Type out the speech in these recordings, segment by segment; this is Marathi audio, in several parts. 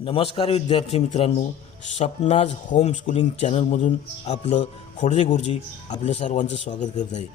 नमस्कार विद्यार्थी मित्रांनो, सपनाज होम स्कूलिंग चॅनलमधून आपलं खोडजे गुरुजी आपलं सर्वांचं स्वागत करत आहे।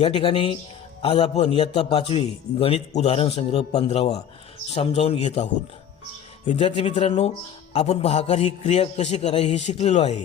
या ठिकाणी आज आपण इयत्ता 5वी गणित उदाहरण संग्रह 15वा समजावून घेत आहोत। विद्यार्थी मित्रांनो, आपण भाकर ही क्रिया कशी करायची हे शिकलेलो आहे।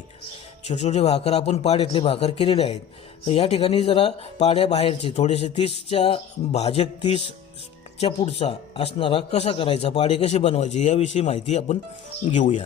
छोटे छोटे भाकर आपण पाड्यातले भाकर केलेले आहेत। तर या ठिकाणी जरा पाड्या बाहेरचे थोडेसे 30च्या भाजक 30च्या पुढचा असणारा कसा करायचा, पाडे कसे बनवायचे याविषयी माहिती आपण घेऊया।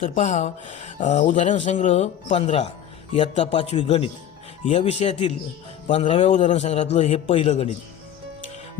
तर पहा, उदाहरण संग्रह 15 इयत्ता 5वी गणित या विषयातील 15व्या उदाहरण संग्रहातलं हे पहिलं गणित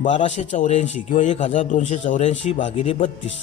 1284 किंवा 1284 भागिले 32।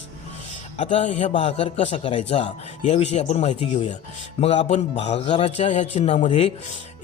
आता ह्या भागाकार कसा करायचा याविषयी आपण माहिती घेऊया। मग आपण भागाकाराच्या ह्या चिन्हामध्ये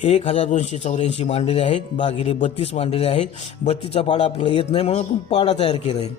1284 मांडलेले आहेत, भागिले 32 मांडलेले आहेत। 32चा पाडा आपल्याला येत नाही म्हणून आपण पाडा तयार केला आहे।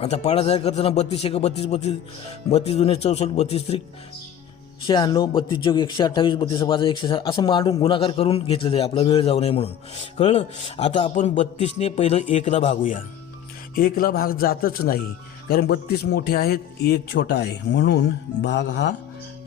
आता पाडा तयार करताना 32 1 32 32 32 दुने 64 32 त्रिक 96 32 जोग 128 32 5 160 असं मांडून गुणाकार करून घेतलेलं आहे, आपला वेळ जाऊ नये म्हणून। कळलं? आता आपण 32ने पहिलं 1ला भागूया। 1ला भाग जातच नाही कारण 32 मोठे आहेत, 1 छोटा आहे, म्हणून भाग हा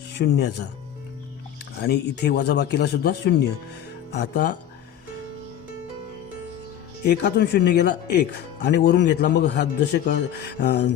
शून्याचा आणि इथे वजाबाकीला सुद्धा शून्य। आता एकातून शून्य गेला 1 आणि वरून घेतला, मग हा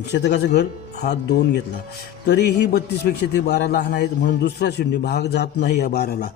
शतकाचं घर हा 2 घेतला, तरीही 32पेक्षा ते 12 लहान आहेत म्हणून दुसरा शून्य, भाग जात नाही या 12ला,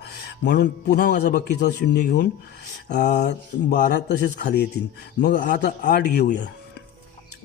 म्हणून पुन्हा वजाबाकीचा शून्य घेऊन 12 तसेच खाली येतील। मग आता 8 घेऊया।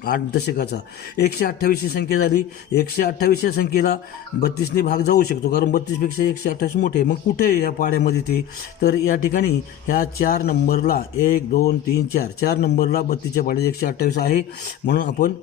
8 दशकाचा 128 ही संख्या झाली। 128 या संख्येला 32ने भाग जाऊ शकतो कारण 32पेक्षा 128 मोठे। मग कुठे या पाड्यामध्ये ते, तर या ठिकाणी ह्या 4 नंबरला 1 2 3 4 नंबरला 32च्या पाड्यात 128 आहे, म्हणून आपण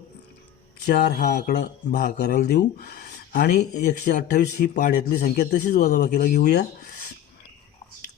4 हा आकडा भागाकाराला देऊ आणि 128 ही पाड्यातली संख्या तशीच वजाबाकीला घेऊया।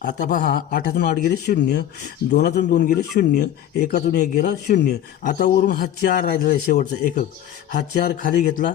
आता पहा, 8तून 8 गेले 0, 2तून 2 गेले 0, 1तून 1 गेला 0। आता वरून हा 4 राहिलेला आहे शेवटचा एकक, हा 4 खाली घेतला।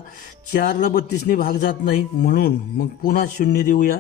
4ला 32ने भाग जात नाही म्हणून मग पुन्हा 0 देऊया,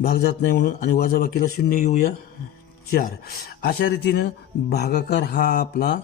भाग जात नाही म्हणून, आणि वजाबाकीला 0 घेऊया 4। अशा रीतीनं भागाकार हा आपला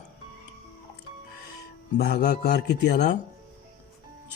भागाकार किती आला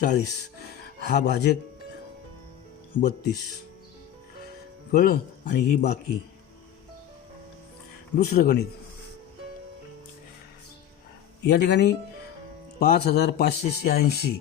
40, हा भाजक 32। कळलं? आणि ही बाकी। दुसरं गणित या ठिकाणी 5586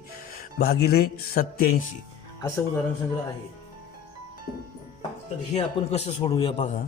भागिले 87 असं उदाहरण संग्रह आहे। तर हे आपण कसं सोडवूया बघा।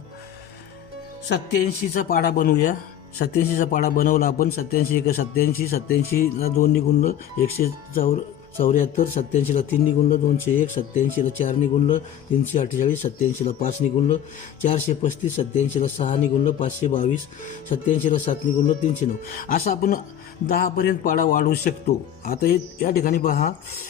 87चा पाडा बनवूया। 87चा पाडा बनवला आपण। 87 1 87, 87ला 2 ने गुणलं 174, 87ला 3 ने गुणलं 201, 87ला 4 ने गुणलं 348, 87ला 5 ने गुणलं 435, 87ला 6 ने गुणलं 522, 87ला 7 ने गुणलं 309। असं आपण 10 पर्यंत पाडा वाढवू शकतो। आता हे या ठिकाणी पहा,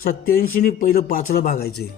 87ने पहिलं 5ला भागायचे,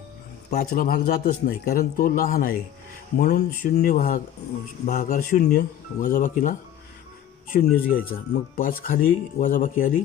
5ला भाग जातच नाही कारण तो लहान आहे, म्हणून भागाकार 0, वजाबाकीला 0च घ्यायचा। मग 5 खाली वजाबाकी आली।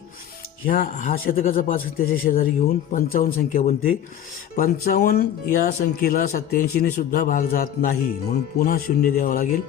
हा शतकाचा 5 त्याच्या शेजारी घेऊन 55 संख्या बनते। 55 या संख्येला 87ने सुद्धा भाग जात नाही म्हणून पुन्हा 0 द्यावा लागेल,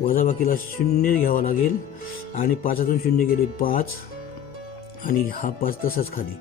वजाबाकीला 0 घ्यावा लागेल, आणि 5तून 0 गेले 5 आणि हा 5 तसाच खाली।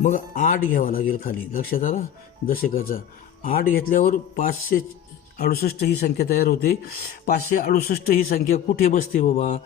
मग 8 घ्यावा लागेल खाली, लक्षात आला? दशकाचा 8 घेतल्यावर 568 ही संख्या तयार होते। 568 ही संख्या कुठे बसते बाबा,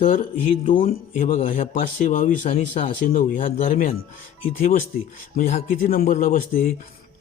तर ही 2, हे बघा, ह्या 522 आणि 609 ह्या दरम्यान इथे बसते। म्हणजे हा किती नंबरला बसते,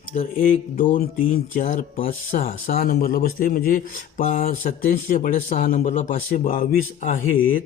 तर 1 2 3 4 5 6 नंबरला बसते। म्हणजे 87च्या पाड्यात 6 नंबरला 522 आहेत,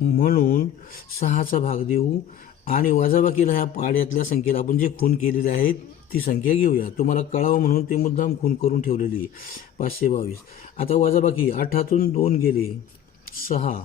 म्हणून 6चा भाग देऊ आणि वजाबाकीला ह्या पाड्यातल्या संख्येला आपण जे खून केलेले आहेत ती संख्या घेऊया। तुम्हाला कळावं म्हणून ते मुद्दाम खून करून ठेवलेली आहे 522। आता वजाबाकी 8तून 2 गेले 6,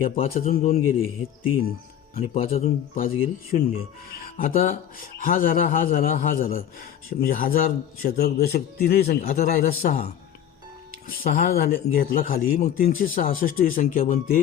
या 5तून 2 गेले हे 3, आणि 5तून 5 गेले 0। आता हा झाला, हा झाला, हा झाला, म्हणजे 1000 शतक दशक तीनही संख्या। आता राहिला 6 झाले घेतला खाली, मग 366 ही संख्या बनते।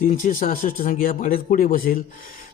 366 संख्या या पाड्यात कुठे बसेल,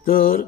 तर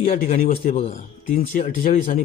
या ठिकाणी बसते बघा, 348 आणि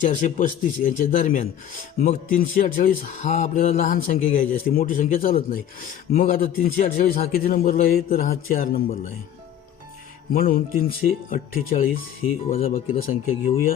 435 यांच्या दरम्यान। मग 348 हा आपल्याला लहान संख्या घ्यायची असते, मोठी संख्या चालत नाही। मग आता 348 हा किती नंबरला आहे, तर हा 4 नंबरला आहे, म्हणून 348 ही वजाबाकीला संख्या घेऊया.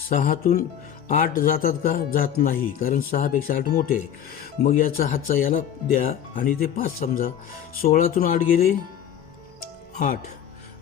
6तून 8 जातात का? जात नाही, कारण 6पेक्षा 8 मोठे आहे. मग याचा हातचा याला द्या आणि ते 5 समजा. 16तून 8 गेले 8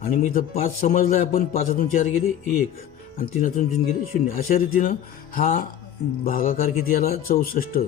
आणि मग इथं 5 समजलं आहे आपण. 5तून 4 गेले 1 आणि 3तून 3 गेले 0. अशा रीतीनं हा भागाकार किती आला? 64.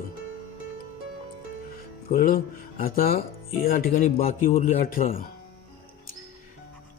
कळलं? आता या ठिकाणी बाकी उरली 18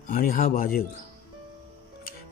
आणि हा भाजक.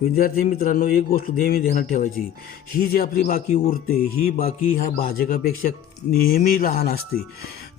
विद्यार्थी मित्रांनो, एक गोष्ट नेहमी ध्यानात ठेवायची, ही जी आपली बाकी उरते ही बाकी ह्या भाजकापेक्षा नेहमी लहान असते.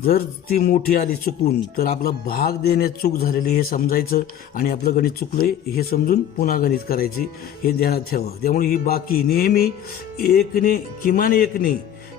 जर ती मोठी आली चुकून तर आपला भाग देण्यात चूक झालेली हे समजायचं आणि आपलं गणित चुकलंय हे समजून पुन्हा गणित करायची, हे ध्यानात ठेवा. त्यामुळे ही बाकी नेहमी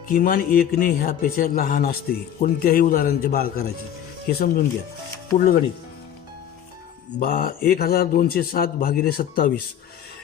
किमान एकने ह्यापेक्षा लहान असते. कोणत्याही उदाहरणाचे भाग करायची हे समजून घ्या. पुढलं गणित 1207 भागिले 27.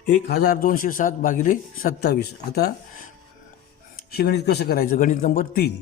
1207 भागिले 27. आता हे गणित कसं करायचं? गणित नंबर 3.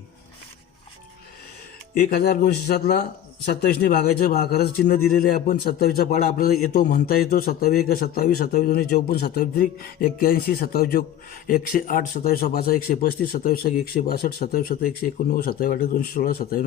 1207ला 27ने भागायचं. भागाकाराचं चिन्ह दिलेलं आहे आपण. 27चा पाडा आपल्याला येतो, म्हणता येतो. 27 1 27, 27 2 54, 27 81, 27 चौक 108, 27 5 135, 27 162, 27 7 189, 27 216, 27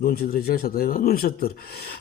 243, 27 270.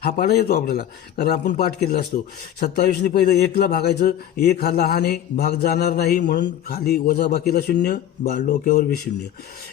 हा पाडा येतो आपल्याला, कारण आपण पाठ केलेला असतो. 27ने पहिलं 1ला भागायचं. 1 हा लहान आहे, भाग जाणार नाही, म्हणून खाली वजाबाकीला 0, डोक्यावर बी 0.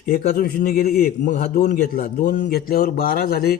1तून 0 गेले 1. मग हा 2 घेतला. 2 घेतल्यावर 12 झाले.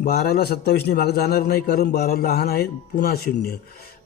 12ला 27ने भाग जाणार नाही, कारण 12 लहान आहे. पुन्हा 0.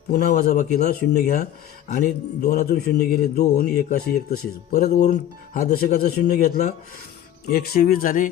पुन्हा वजाबाकीला 0 घ्या आणि 2तून 0 गेले 2. 1 तसेच. परत वरून हा दशकाचा 0 घेतला. 120 झाले.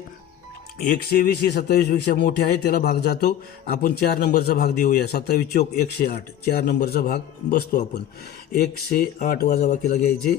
120 ही 27पेक्षा मोठे आहे, त्याला भाग जातो. आपण 4 नंबरचा भाग देऊया. 27 चौक 108. 4 नंबरचा भाग बसतो आपण. 108 वजाबाकीला घ्यायचे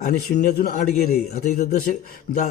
आणि 0तून 8 गेले. आता इथं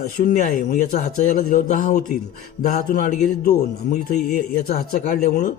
0 आहे, मग याचा हातचा याला दिल्यावर 10 होतील. 10तून 8 गेले 2. मग इथं याचा हातचा काढल्यामुळं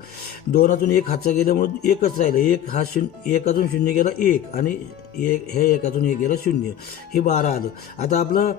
2तून 1 हातचा गेल्यामुळं 1च राहिलं. 1 हा 1तून 0 गेला 1 आणि हे 1तून 1 गेला 0. हे 12 आलं. आता आपलं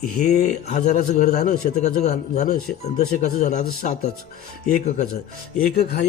हे हजाराचं घर झालं, शतकाचं झालं, दशकाचं झालं. आता 7च एककाचं. एकक हा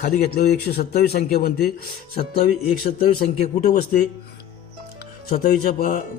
खाली घेतल्यावर 127 संख्या बनते. 127 संख्या कुठं बसते? 27च्या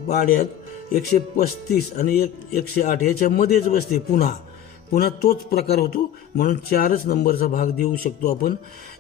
पाड्यात 135 आणि 108 याच्यामध्येच बसते. पुन्हा तोच प्रकार होतो, म्हणून 4च नंबरचा भाग देऊ शकतो आपण.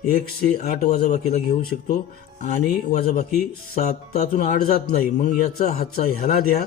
108 वजाबाकीला घेऊ शकतो आणि वजाबाकी 7तून 8 जात नाही, मग याचा हातचा ह्याला द्या.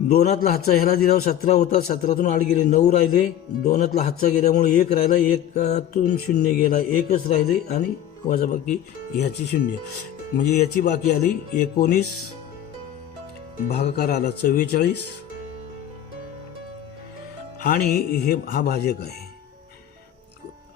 2तला हातचा ह्याला दिल्यावर 17 होता. 17तून 8 गेले 9 राहिले. 2तला हातचा गेल्यामुळे 1 राहिला. 1तून 0 गेला 1च राहिले आणि वजाबाकी ह्याची 0. म्हणजे याची बाकी आली 19. भागाकार आला 44 आणि हा भाजक आहे.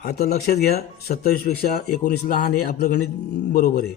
आता लक्षात घ्या, 27पेक्षा 19 लहान आहे. आपलं गणित बरोबर आहे.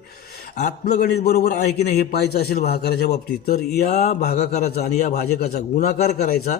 आपलं गणित बरोबर आहे की नाही हे पाहायचं असेल भागाकाराच्या बाबतीत, तर या भागाकाराचा आणि या भाजकाचा गुणाकार करायचा.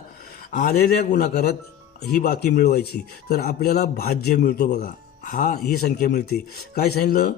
आलेल्या गुणाकारात ही बाकी मिळवायची, तर आपल्याला भाज्य मिळतो. बघा, ही संख्या मिळते. काय सांगितलं?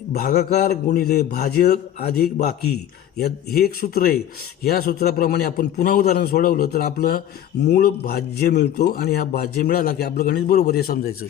भागाकार गुणिले भाजक अधिक बाकी, हे एक सूत्र आहे. ह्या सूत्राप्रमाणे आपण पुन्हा उदाहरण सोडवलं तर आपलं मूळ भाज्य मिळतो आणि हा भाज्य मिळाला की आपलं गणित बरोबर आहे समजायचं.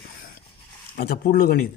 आता पुढलं गणित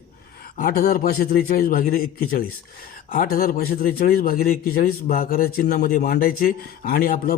8543 भागिले 41. 8543 भागिले 41 भागाकाराच्या चिन्हामध्ये मांडायचे आणि आपला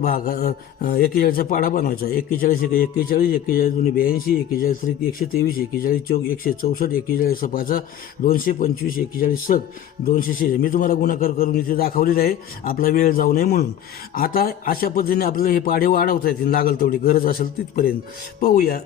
41चा पाढा बनवायचा. 41 1 41, 41 2 82, 41 3 123, 41 चौक 164, 41 5 225, 41 सक 206. मी तुम्हाला गुणाकार करून इथे दाखवलेलं आहे, आपला वेळ जाऊ नये म्हणून. आता अशा पद्धतीने आपल्याला हे पाढे वाढवता येतील, लागल तेवढी गरज असेल तिथपर्यंत पाहूया.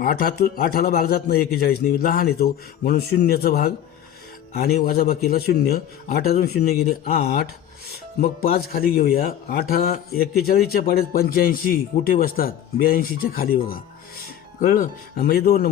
8ला भाग जात नाही 41ने, लहान येतो म्हणून 0चा भाग आणि वजाबाकीला 0. 8तून 0 गेले 8. मग 5 खाली घेऊया. 41च्या पाड्यात 85 कुठे बसतात? 82च्या खाली. बघा, कळलं? म्हणजे 2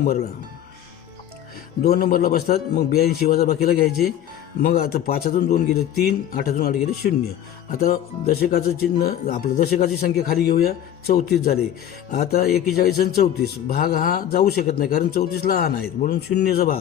नंबरला बसतात. मग 82 वजाबाकीला घ्यायचे. मग आता 5तून 2 गेले 3, 8तून 8 गेले 0. आता दशकाचं चिन्ह, आपलं दशकाची संख्या खाली घेऊया. 34 झाले. आता 41 आणि 34 भाग हा जाऊ शकत नाही, कारण 34 लहान आहेत, म्हणून 0चा भाग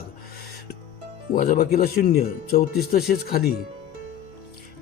वजाबाकीला 0. 34 तसेच खाली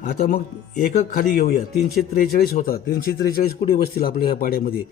आता मग एकक खाली घेऊया. 343 होता. 343 कुठे बसतील आपल्या ह्या पाड्यामध्ये?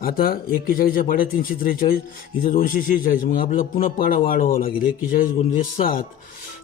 आता 41च्या पाड्यात 343, इथे 246. मग आपल्याला पुन्हा पाडा वाढवावा लागेल. 41 गुणिले 7,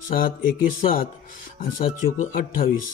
7 एके 7 आणि 7 चौक 28.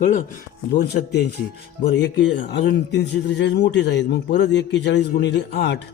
कळलं? 287. बरं, अजून 343 मोठेच आहेत. मग परत 41 गुणिले 8,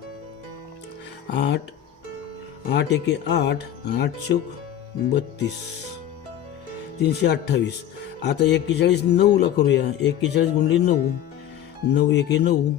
8 8 एके 8, 8 चौक 32, 328. आता 41 9ला करूया. 41 गुणिले 9, 9 एके 9,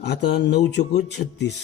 आता 9 चौक 36,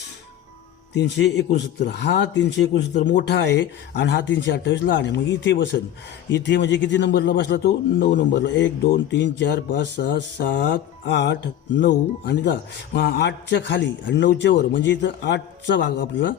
369. हा 369 मोठा आहे आणि हा 328 लहान आहे. मग इथे बसन. इथे म्हणजे किती नंबरला बसला तो? 9 नंबरला. 1 2 3 4 5 6 7 8 9 आणि 10. मग 8च्या खाली आणि 9च्या वर म्हणजे इथं 8चा भाग आपल्याला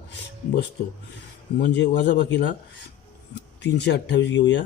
बसतो. म्हणजे वजाबाकीला 328 घेऊया.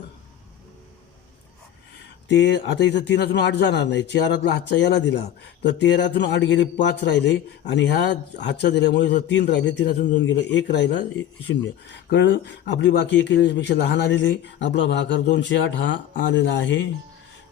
ते आता इथं 3तून 8 जाणार नाही. 4तला हातचा याला दिला तर 13तून 8 गेले, 5 राहिले आणि ह्या हातचा दिल्यामुळे इथं 3 राहिले. 3तून 2 गेले, 1 राहिला, 0. कळलं? आपली बाकी 41पेक्षा लहान आलेली. आपला भागाकार 208 हा आलेला आहे.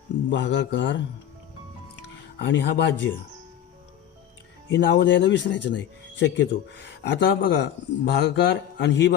भागाकार आणि हा भाज्य. ही नावं द्यायला विसरायचं नाही शक्यतो. आता बघा, भागाकार आणि ही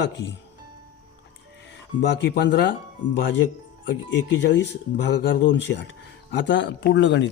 बाकी 15, भाजक 41, भागाकार 208. आता पुढलं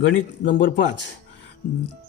गणित नंबर 5.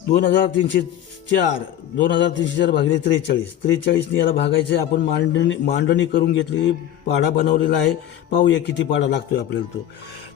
2304 भागिले 43. 43ने याला भागायचं आहे. आपण मांडणी करून घेतलेली पाढा बनवलेला आहे. पाहूया किती पाढा लागतोय आपल्याला तो.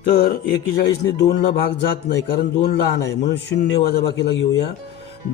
तर 41ने 2ला भाग जात नाही कारण 2 लहान आहे म्हणून 0 वजाबाकीला घेऊया.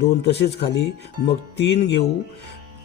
2 तसेच खाली. मग 3 घेऊ.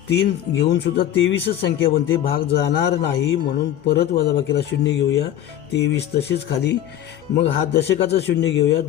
3 घेऊन सुद्धा 23च संख्या बनते. भाग जाणार नाही म्हणून परत वजाबाकीला 0 घेऊया. 23 तसेच खाली. मग हा दशकाचा 0 घेऊया.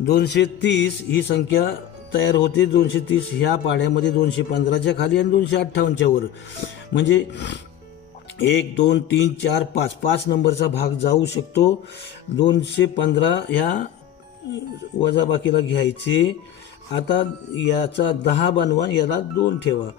230 ही संख्या तयार होते. 230 ह्या पाढ्यामध्ये 215च्या खाली आणि 258च्या वर. म्हणजे 1 2 3 4 5 5 नंबरचा भाग जाऊ शकतो. 215 ह्या वजाबाकीला घ्यायचे. आता याचा 10 बनवा, याला 2 ठेवा.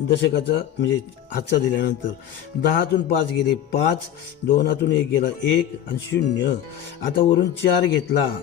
दशकाचा म्हणजे हातचा दिल्यानंतर 10तून 5 गेले 5, 2तून 1 गेला 1 आणि 0. आता वरून 4 घेतला.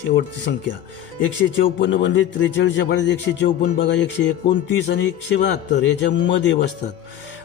शेवटची संख्या 154 बनले. 43च्या पाड्यात 154 बघा, 129 आणि 172 याच्यामध्ये बसतात.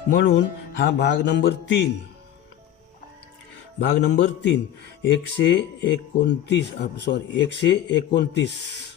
म्हणून हा भाग नंबर 3. 129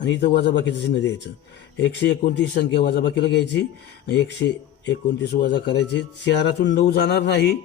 आणि इथं वजाबाकीचं चिन्ह द्यायचं. 129 संख्या वजाबाकीला घ्यायची. 129 वजा करायचे. 4तून 9 जाणार नाही.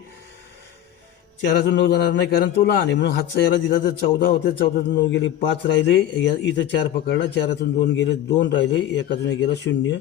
4तून 9 जाणार नाही कारण तो लहान आहे म्हणून हातचा याला दिला तर 14 होते. 14तून 9 गेले 5 राहिले. इथं 4 पकडला. 4तून 2 गेले 2 राहिले. 1तून 1 गेला 0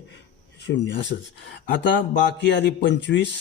0 असंच. आता बाकी आली 25.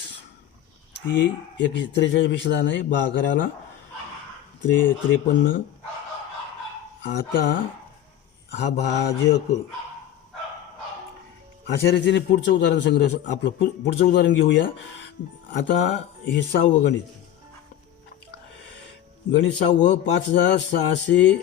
ती 43पेक्षा लहान आहे. भागाकाराला 53. आता हा भाजक. अशा रीतीने पुढचं उदाहरण संग्रह आपलं पुढचं उदाहरण घेऊया. आता हे 6वं गणित 6वं. 5600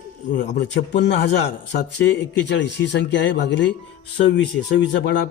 आपलं 56,741 ही संख्या आहे भागिले 26 आहे. 26चा पाडा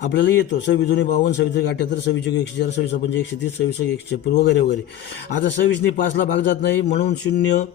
आपल्याला येतो. 26 2 52, 26 78, 26 104, 26 5 130, 26 156 वगैरे वगैरे. आता 26ने 5ला भाग जात नाही म्हणून 0.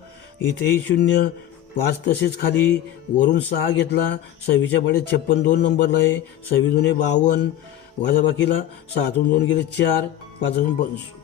इथेही 0. 5 तसेच खाली. वरून 6 घेतला. 26च्या पाड्यात 56 2 नंबरला आहे. 26 2 52 वजाबाकीला 6तून 2 गेले 4, 5तून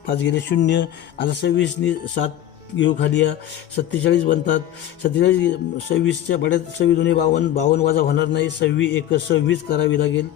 5 गेले 0. आता 26ने 7 घेऊ खाली या. 47 बनतात. 47 26च्या पाड्यात 26 2 52 52 वजा होणार नाही. 26 1 26 करावी लागेल.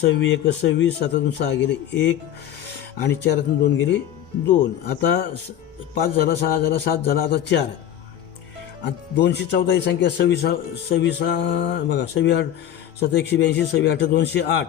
26 1 26. 7तून 6 गेले 1 आणि 4तून 2 गेले 2. आता 5 झाला, 6 झाला, 7 झाला. आता 4. 214 ही संख्या 26 बघा. 28 7 182, 28 208,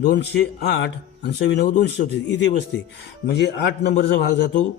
208 आणि 29 234 इथे बसते. म्हणजे 8 नंबरचा भाग जातो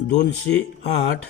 208.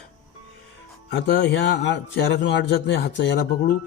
आता ह्या 4तून 8 जात नाही. हातचा याला पकडू.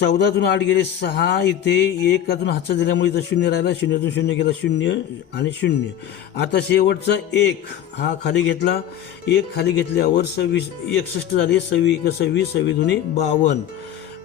14तून 8 गेले 6. इथे 1तून हातचा दिल्यामुळे इथं 0 राहिला. 0तून 0 गेला 0 आणि 0. आता शेवटचा 1 हा खाली घेतला. 1 खाली घेतल्यावर 61 झाले. 26 1 26, 26 2 52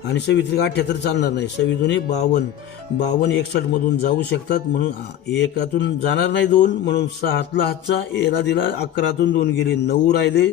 आणि 26-78 चालणार नाही. 26-52 61 जाऊ शकतात म्हणून एकातून जाणार नाही 2 म्हणून 6 हातला हातचा एरा दिला, 11तून 2 गेले 9 राहिले,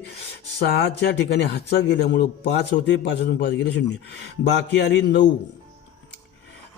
6च्या ठिकाणी हातचा गेल्यामुळं 5 होते, 5तून 5 गेले 0, बाकी आली 9.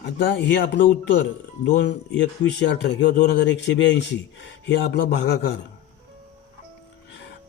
आता हे आपलं उत्तर 2,2118 किंवा 2,182 हे आपला भागाकार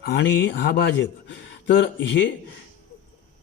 आणि हा भाजक. तर हे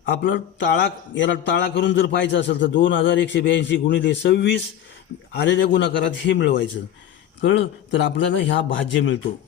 आपलं याला टाळा करून जर पाहायचं असेल तर 2,182 गुणिले 26 आलेल्या गुणाकारात हे मिळवायचं. कळलं? तर आपल्याला ह्या भाज्य मिळतो.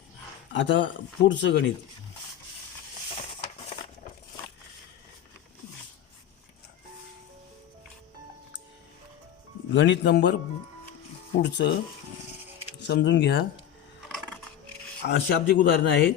आता पुढचं गणित. गणित नंबर पुढचं समजून घ्या. शाब्दिक उदाहरण आहे.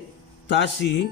ताशी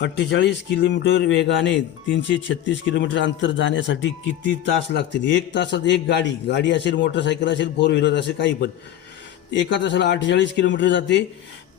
48 किलोमीटर वेगाने 336 किलोमीटर अंतर जाण्यासाठी किती तास लागतील? 1 तासात एक गाडी असेल, मोटरसायकल असेल, 4 व्हीलर असेल, काही पण एका तासाला 48 किलोमीटर जाते.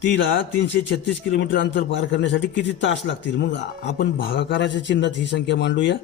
तिला 336 किलोमीटर अंतर पार करण्यासाठी किती तास लागतील? मग आपण भागाकाराच्या चिन्हात ही संख्या मांडूया.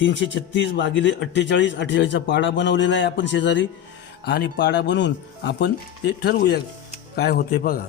336 भागिले 48, 48चा पाडा बनवलेला आहे आपण शेजारी, आणि पाडा बनवून आपण ते ठरवूया काय होते. बघा,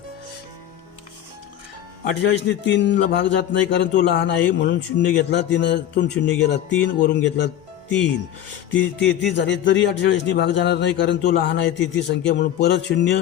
48ने 3ला भाग जात नाही कारण तो लहान आहे म्हणून 0 घेतला, 3तून 0 गेला 3, वरून घेतला 3, 33 झाले तरी 48ने भाग जाणार नाही कारण तो लहान आहे, 33 संख्या म्हणून परत 0,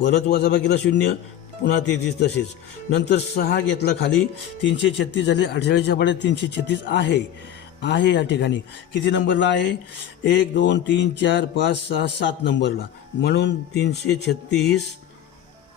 परत वजाबाकीला 0, पुन्हा 33 तसेच. नंतर 6 घेतला खाली, 336 झाले, 48च्या पाड्यात 336 आहे या ठिकाणी. किती नंबरला आहे? 1 2 3 4 5 6 7 नंबरला, म्हणून 336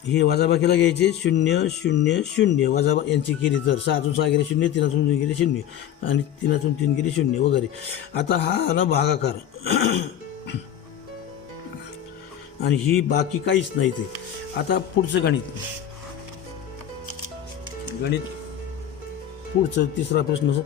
हे वजाबाकीला घ्यायचे 0 0 0 वजाबा यांची केली तर 6तून 6 गेले 0, 3तून 2 गेले 0 आणि 3तून 3 गेले 0 वगैरे. आता हा आला भागाकार आणि ही बाकी काहीच नाही ते. आता पुढचं गणित पुढचं तिसरा प्रश्न.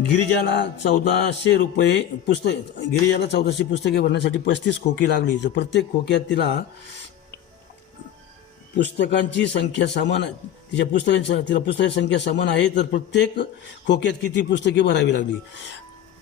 गिरिजाला 1400 रुपये गिरिजाला 1400 पुस्तके भरण्यासाठी 35 खोकी लागली. तर प्रत्येक खोक्यात तिला पुस्तकांची संख्या समान, तिला पुस्तकांची संख्या समान आहे. तर प्रत्येक खोक्यात किती पुस्तके भरावी लागली?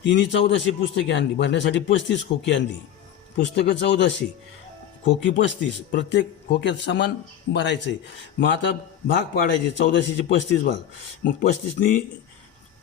तिने 1400 पुस्तके आणली, भरण्यासाठी 35 खोकी आणली. पुस्तकं 1400, खोकी 35, प्रत्येक खोक्यात समान भरायचे. मग आता भाग पाडायचे, 1400चे 35 भाग, मग 35नी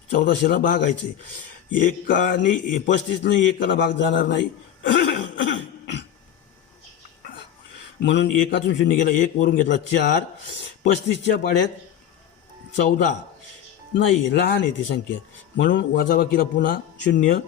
1400ला भागायचे. 35ने 1ला भाग जाणार नाही म्हणून 1तून 0 गेला, 1 वरून घेतला 4, 35च्या पाड्यात 14 नाही, लहान आहे ती संख्या म्हणून वजाबाकीला पुन्हा 0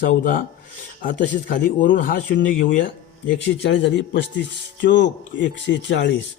14. तसेच खाली वरून हा 0 घेऊया, 140 झाली, 35 चोक 140,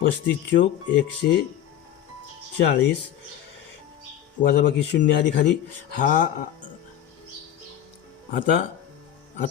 35 चोक 140 वजाबाकी 0 आली खाली. हा आता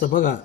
बघा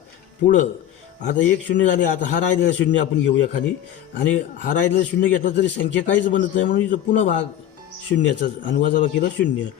पुढं, आता 1 0 झाले. आता हा राहिलेला 0 आपण घेऊया खाली, आणि हा राहिलेला 0 घेतला तरी संख्या काहीच बनत नाही म्हणून इथं पुन्हा भाग 0चा आणि वजाबाकीला 0.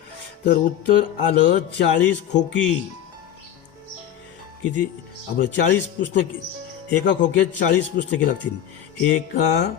तर उत्तर आलं 40 खोकी. किती आपलं 40 पुस्तके, एका खोक्यात 40 पुस्तके लागतील. एका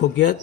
खोक्यात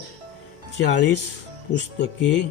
40 पुस्तके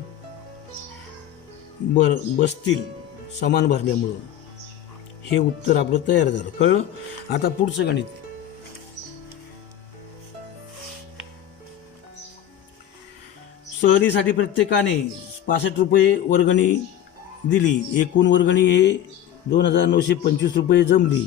बसतील समान भरल्यामुळं. हे उत्तर आपलं तयार झालं. कळलं? आता पुढचं गणित. सहलीसाठी प्रत्येकाने 65 रुपये वर्गणी दिली. एकूण वर्गणी हे 2,925 रुपये जमली.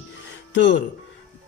तर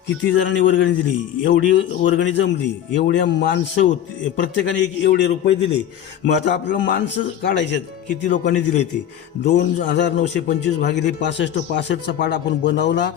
किती जणांनी वर्गणी दिली? एवढी वर्गणी जमली, एवढ्या माणसं होती, प्रत्येकाने एवढे रुपये दिले. मग आता आपल्याला माणसं काढायचे, किती लोकांनी दिले ते. 2,925 भागिले 65, 65चा पाडा आपण बनवला.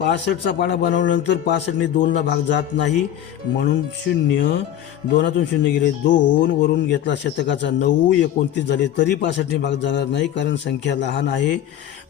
65चा पाडा बनवल्यानंतर 65ने 2ला भाग जात नाही म्हणून 0, 2तून 0 गेले 2, वरून घेतला शतकाचा 9, 29 झाले तरी 65ने भाग जाणार नाही कारण संख्या लहान आहे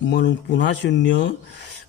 म्हणून पुन्हा 0.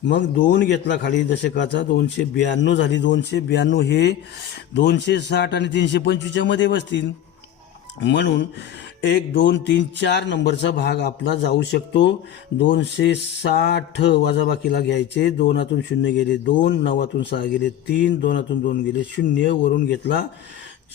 मग 2 घेतला खाली दशकाचा, 292 झाली. 292 हे 260 आणि 325च्या मध्ये बसतील म्हणून 1 2 3 4 नंबरचा भाग आपला जाऊ शकतो. 260 वजाबाकीला घ्यायचे, 2तून 0 गेले 2, 9तून 6 गेले 3, 2तून 2 गेले 0, वरून घेतला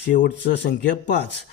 शेवटचं संख्या 5.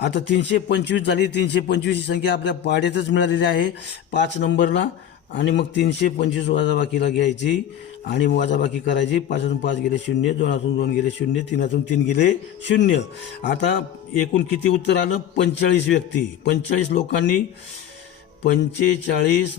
आता 325 झाली. 325 ही संख्या आपल्या पाड्यातच मिळालेली आहे 5 नंबरला. आणि मग 325 वजाबाकीला घ्यायची आणि वजाबाकी करायची. 5तून 5 गेले 0, 2तून 2 गेले 0, 3तून 3 गेले 0. आता एकूण किती उत्तर आलं? 45 व्यक्ती, 45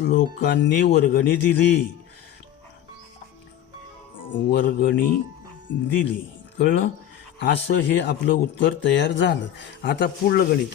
लोकांनी वर्गणी दिली. कळलं? असं हे आपलं उत्तर तयार झालं. आता पुढलं गणित.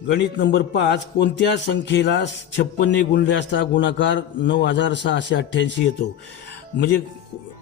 गणित नंबर 5. कोणत्या संख्येला 56 गुणले असता गुणाकार 9688 येतो? म्हणजे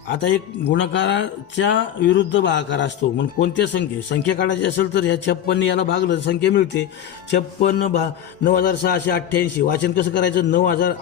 आता एक गुणाकाराच्या विरुद्ध भागाकार असतो. म्हणून कोणत्या संख्या काढायची असेल तर ह्या 56 याला भागलं संख्या मिळते. 56 9688. वाचन कसं करायचं? 9000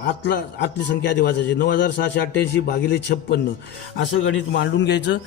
आतली संख्या आधी वाचायची. 9688 भागिले 56 असं गणित मांडून घ्यायचं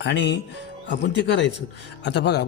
आणि आपण ते करायचं. आता बघा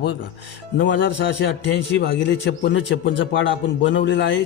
9688 भागिले 56. 56चा पाडा आपण बनवलेला आहे.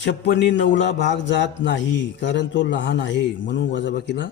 56नी 9ला भाग जात नाही कारण तो लहान आहे, म्हणून वजाबाकीला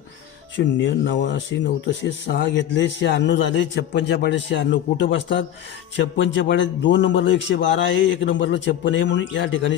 0. 9 तसे 6 घेतले 96 झाले. 56च्या पाड्यात 96 कुठं बसतात? 56च्या पाड्यात 2 नंबरला 112 आहे, 1 नंबरला 56 आहे, म्हणून या ठिकाणी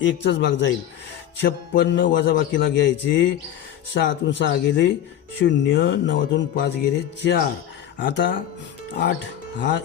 एकचाच भाग जाईल. 56 वजाबाकीला घ्यायचे. 6तून 6 गेले 0, 9तून 5 गेले 4. आता 8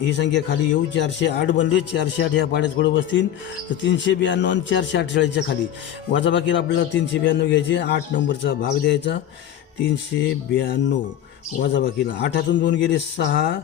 ही संख्या खाली येऊ. 408 बनले. 408 ह्या पाड्यात कुठं बसतील तर 392 आणि 448च्या खाली. वजाबाकीला आपल्याला 392 घ्यायचे. 8 नंबरचा भाग द्यायचा. 392 वजाबाकीला 8तून 2 गेले 6.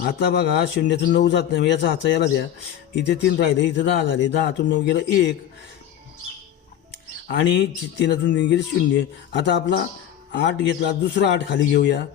आता बघा 0तून 9 जात नाही, याचा हातचा याला द्या. इथे 3 राहिले, इथे 10 झाले. 10तून 9 गेलं 1 आणि 3तून 3 गेले 0. आता आपला 8 घेतला, दुसरा 8 खाली घेऊया.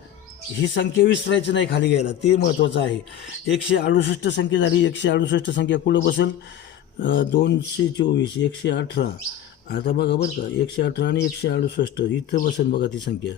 ही संख्या विसरायचं नाही खाली घ्यायला, ते महत्त्वाचं आहे. 168 संख्या झाली. 168 संख्या कुठं बसेल? 224 118. आता बघा बरं का, 118 आणि 168 इथं बसेल बघा ती संख्या.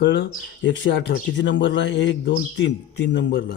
कळलं? 118 किती नंबरला? 1 2 3 3 नंबरला.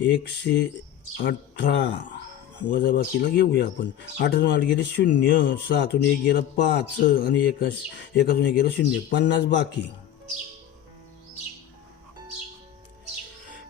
118 वजाबाकीला घेऊया आपण. 8तून 8 गेले 0, 6तून 1 गेला 5 आणि 1तून 1 गेला 0. 50 बाकी.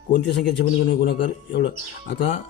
कोणत्या संख्या 56 गुणाकार एवढं? आता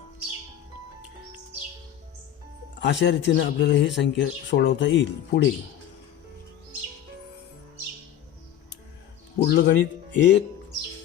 अशा रीतीने आपल्याला ही संख्या सोडवता येईल. पुढलं गणित. एक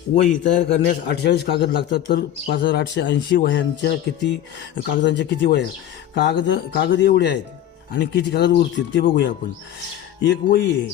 वही तयार करण्यास 48 कागद लागतात, तर 5880 वह्यांच्या कागदांच्या किती वह्या? कागद एवढे आहेत आणि किती कागद उरतील ते बघूया आपण. एक वही आहे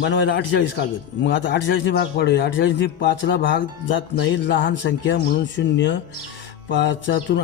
बनवायला 48 कागद. मग आता 48ने भाग पाडूया. 48ने 5ला भाग जात नाही, लहान संख्या म्हणून 0. 5तून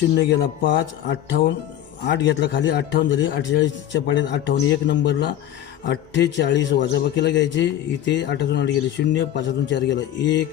0 गेला 5. 58 8 घेतला खाली 58 झाले. 48च्या पाड्यात 58. 1 नंबरला 48 वजाबाकीला घ्यायचे. इथे 8तून 8 गेले 0, 5तून 4 गेला 1.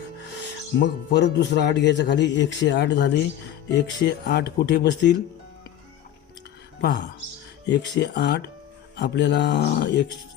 मग परत दुसरा 8 घ्यायचा खाली. 108 झाले. 108 कुठे बसतील पहा. 108 आपल्याला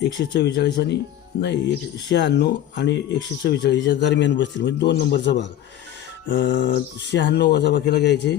144 आणि नाही 196 आणि 144 दरम्यान बसतील, म्हणजे 2 नंबरचा भाग. 96 वजाबाकीला घ्यायचे.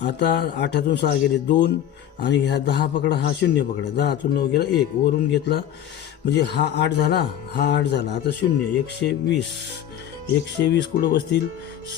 आता 8तून 6 गेले 2 आणि ह्या 10 पकडा, हा 0 पकडा. 10तून 9 गेला 1 वरून घेतला, म्हणजे हा 8 झाला, हा 8 झाला. आता 0 120 कुठं बसतील?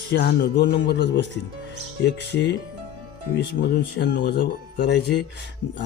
96 2 नंबरलाच बसतील. 120मधून 96 वजा करायचे.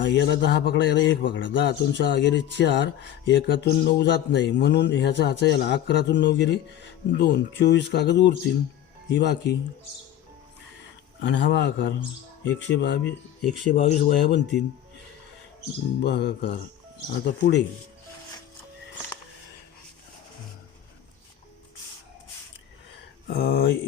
याला 10 पकडा, याला 1 पकडा. 10तून 6 गेले 4, 1तून 9 जात नाही, म्हणून ह्याचा हाचा याला. 11तून 9 गेले 2, 24 कागद उरतील. ही बाकी आणि हा भागाकार. 122 वह्या बनतील भागाकार. आता पुढे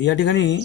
या ठिकाणी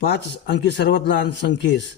5 अंकी सर्वात लहान संख्येस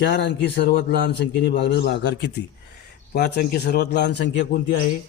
4 अंकी सर्वात लहान संख्येने भागलेला भागाकार किती? 5 अंकी सर्वात लहान संख्या कोणती आहे?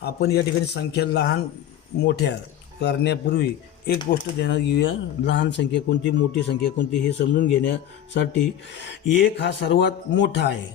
आपण या ठिकाणी संख्या लहान मोठ्या करण्यापूर्वी एक गोष्ट ध्यानात घेऊया. लहान संख्या कोणती, मोठी संख्या कोणती हे समजून घेण्यासाठी 1 हा सर्वात मोठा आहे,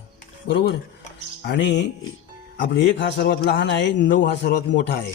बरोबर, आणि आपले 1 हा सर्वात लहान आहे, 9 हा सर्वात मोठा आहे.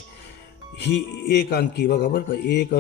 ही 1 अंकी बघा बरं का, 1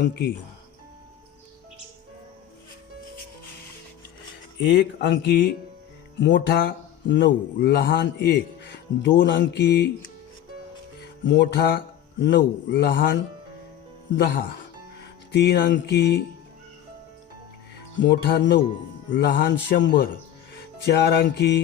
अंकी मोठा 9 लहान 1, 2 अंकी मोठा 9 लहान 10, 3 अंकी मोठा 9 लहान 100, 4 अंकी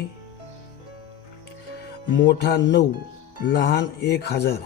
मोठा 9 लहान 1000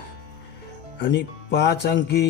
आणि 5 अंकी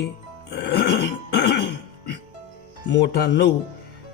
मोठा 9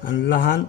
आणि लहान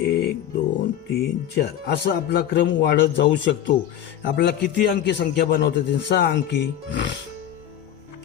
1 2 3 4 असं आपला क्रम वाढत जाऊ शकतो. आपल्याला किती अंकी संख्या बनवता येते? 6 अंकी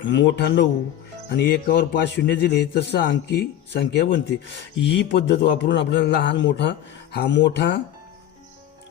मोठा 9 आणि एकावर 5 शून्य दिले तर 6 अंकी संख्या बनते. ही पद्धत वापरून आपल्याला लहान मोठा हा मोठा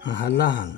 हा लहान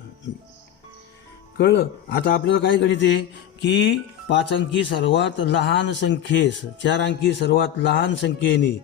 कळलं. आता आपल्याला काय गणित आहे की 5 अंकी सर्वात लहान संख्येस 4 अंकी सर्वात लहान संख्येने,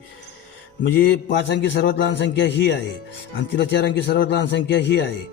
म्हणजे 5 अंकी सर्वात लहान संख्या ही आहे आणि तिला 4 अंकी सर्वात लहान संख्या ही आहे.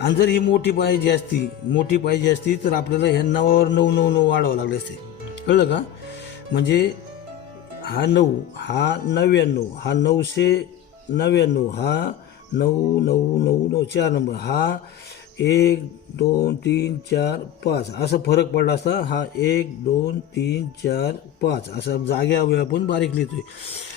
आणि जर ही मोठी पाहिजे असती तर आपल्याला ह्या 9वर 9 9 9 वाढवावं लागले असते. कळलं का? म्हणजे हा 9 हा 99 हा 999 हा 9999 4 नंबर हा 1 2 3 4 5 असा फरक पडला असता. हा 1 2 3 4 5 असा जागेअभावी आपण बारीक लिहितोय.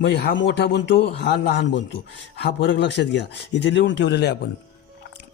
म्हणजे हा मोठा बनतो हा लहान बनतो. हा फरक लक्षात घ्या. इथे लिहून ठेवलेला आहे आपण.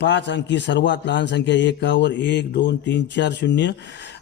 5 अंकी सर्वात लहान संख्या एकावर 1 2 3 4 शून्य.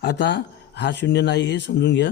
आता हा शून्य नाही हे समजून घ्या.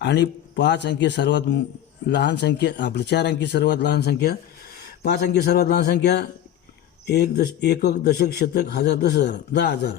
आणि 5 अंकी सर्वात लहान संख्या आपलं 4 अंकी सर्वात लहान संख्या 5 अंकी सर्वात लहान संख्या एकक दशक शतक हजार 10,000.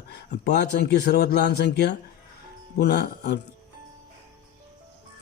5 अंकी सर्वात लहान संख्या पुन्हा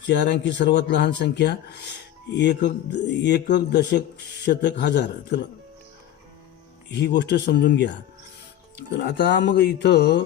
4 अंकी सर्वात लहान संख्या एकक दशक शतक हजार. तर ही गोष्ट समजून घ्या. तर आता मग इथं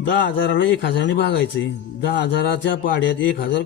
10,000ला 1,000ने भागायचं आहे. 10,000च्या पाड्यात 1,000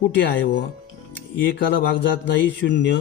कुठे आहे व? एकाला भाग जात नाही शून्य.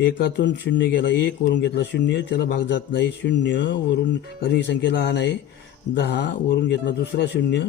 एकातून शून्य गेला 1 वरून घेतला शून्य त्याला भाग जात नाही. 0 वरून कारण ही संख्या लहान आहे 10 वरून घेतला दुसरा शून्य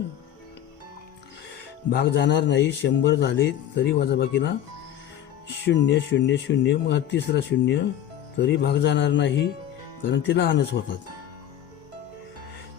भाग जाणार नाही. 100 झाले तरी वजाबाकीला 0 0 0 मग तिसरा शून्य तरी भाग जाणार नाही कारण ते लहानच होतात.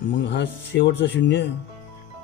मग हा शेवटचा शून्य.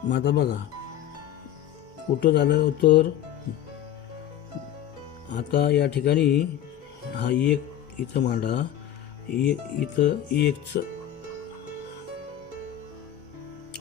मग आता बघा कुठं झालं तर आता या ठिकाणी हा 1 इथं मांडा. इथं 1चं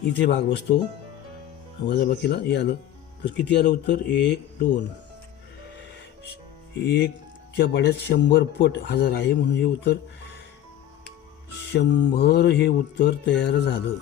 इथे भाग बसतो वजाबाकीला हे आलं तर किती आलं उत्तर? 1 2. 1च्या पाड्यात 100 पट 1000 आहे म्हणून हे उत्तर 100 हे उत्तर तयार झालं.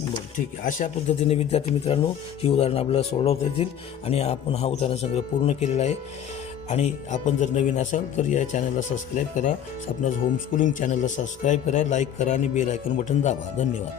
बरं ठीक आहे. अशा पद्धतीने विद्यार्थी मित्रांनो ही उदाहरणं आपल्याला सोडवता येतील आणि आपण हा उदाहरण संग्रह पूर्ण केलेला आहे. आणि आपण जर नवीन असाल तर या चॅनलला सबस्क्राईब करा. सपनाज होम स्कूलिंग चॅनलला सबस्क्राईब करा, लाईक करा आणि बेल आयकॉन बटन दाबा. धन्यवाद.